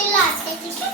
Chocolate लागते ठीक आहे.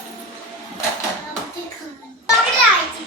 चॉकलेट लावायची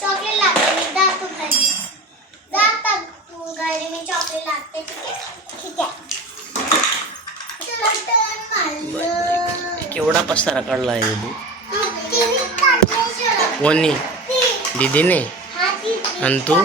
चॉकलेट लागते. जा तू घरी जा तू घरी मी चॉकलेट लागते ठीक आहे. केवढा पसारा काढला आहे तू. कोणी दीदीने आणि तू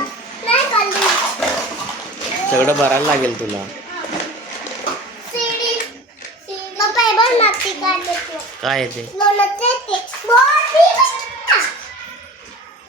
सगळं भरायला लागेल तुला. काय आहे ते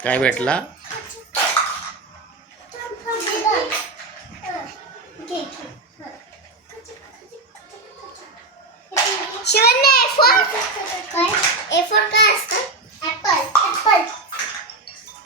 काय भेटला.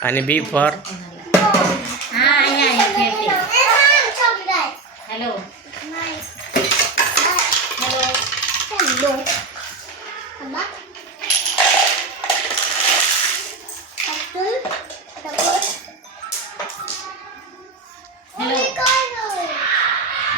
आणि बी फॉर हॅलो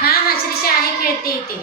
हा श्रीषा आहे खेळते इथे.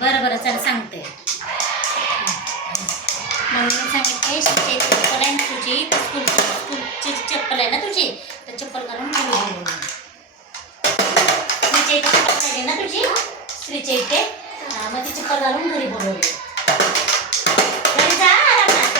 बरं बरं चल सांगते. मम्मीने सांगितले श्रीषा चप्पल आहे ना तुझी स्कूलची चप्पल आहे ना तुझी तर चप्पल घालून घरी श्रीच्या इथे चप्पल राहिली ना तुझी श्रीच्या इथे मग ती चप्पल घालून घरी बोलवली. घरी जा आरामात.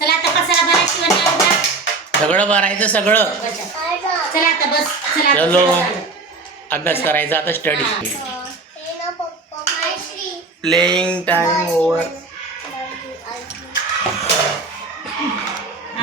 चला आता पसारा भरा शिवानी सगळं भरायचं सगळं. चला आता बस चलो अभ्यास करायचा आता. Study playing time over.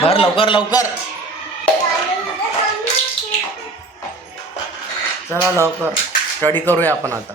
भर लवकर लवकर. चला लवकर स्टडी करूया आपण आता.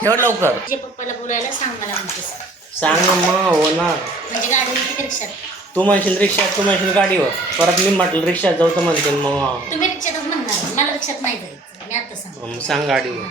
ठेव लवकर. जे पप्पाला बोलायला सांग मला म्हणतेस. सांग मग हो ना. म्हणजे गाडीवर किती रिक्षात. तू म्हणशील रिक्षात तू म्हणशील गाडीवर. परत मी म्हटलं रिक्षात जाऊ तर म्हणते मग तुम्ही रिक्षातच म्हणणार मला रिक्षात नाही जायचं. मी आता सांग सांग गाडीवर.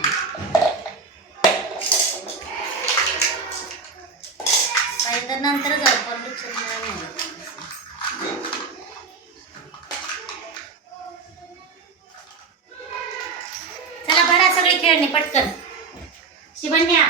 तर नंतर जाऊ पण रिक्षात नाही. चला भरा सगळे खेळणे पटकन. शिवण्या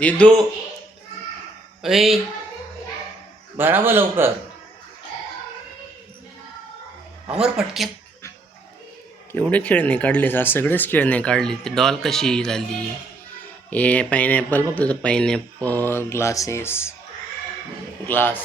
दिदू ऐ बराबर लवकर आवर पटक्यात. एवढे खेळणे काढलेस आज. सगळेच खेळणे काढले. ते डॉल कशी झाली. हे पायनॅपल बघ तुझं पायनॅपल. ग्लास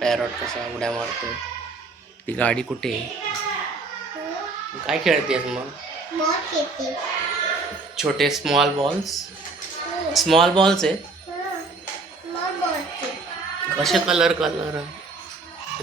पॅरॉट कसा उड्या मारतो. ती गाडी कुठे. काय खेळतेस मग. छोटे स्मॉल बॉल्स आहेत. कसे कलर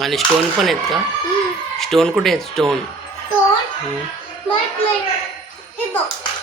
आणि स्टोन पण आहेत का. स्टोन कुठे आहेत स्टोन.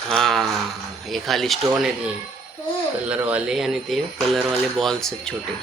हां हे खाली स्टोन आहेत हे कलरवाले आणि ते कलरवाले बॉल्स आहेत छोटे.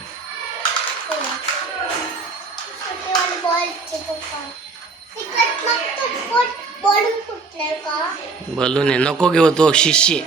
बलून आहे नको घेऊ तो शिशी.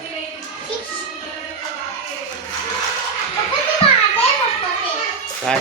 काय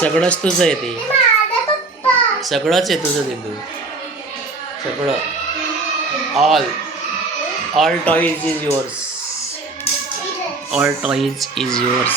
सगळंच तुझं आहे ते. सगळंच आहे तुझं दिदू. सगळं all toys is yours. All toys is yours.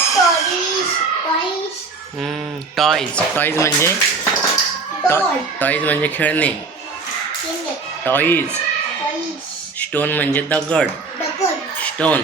Toys म्हणजे खेळणे. टॉईज. स्टोन म्हणजे दगड. स्टोन.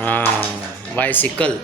हां बायसायकल.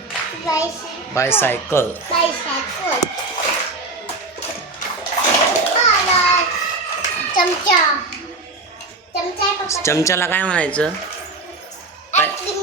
चमच्याला काय म्हणायचं.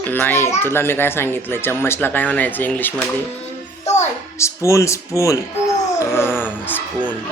नाही तुला मी काय सांगितलं. चम्मचला काय म्हणायचं इंग्लिशमध्ये. स्पून. हां स्पून.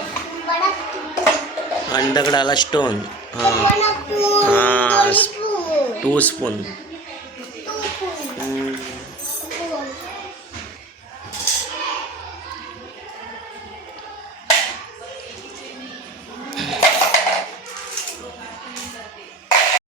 आणि दगडाला स्टोन. हां 2 स्पून.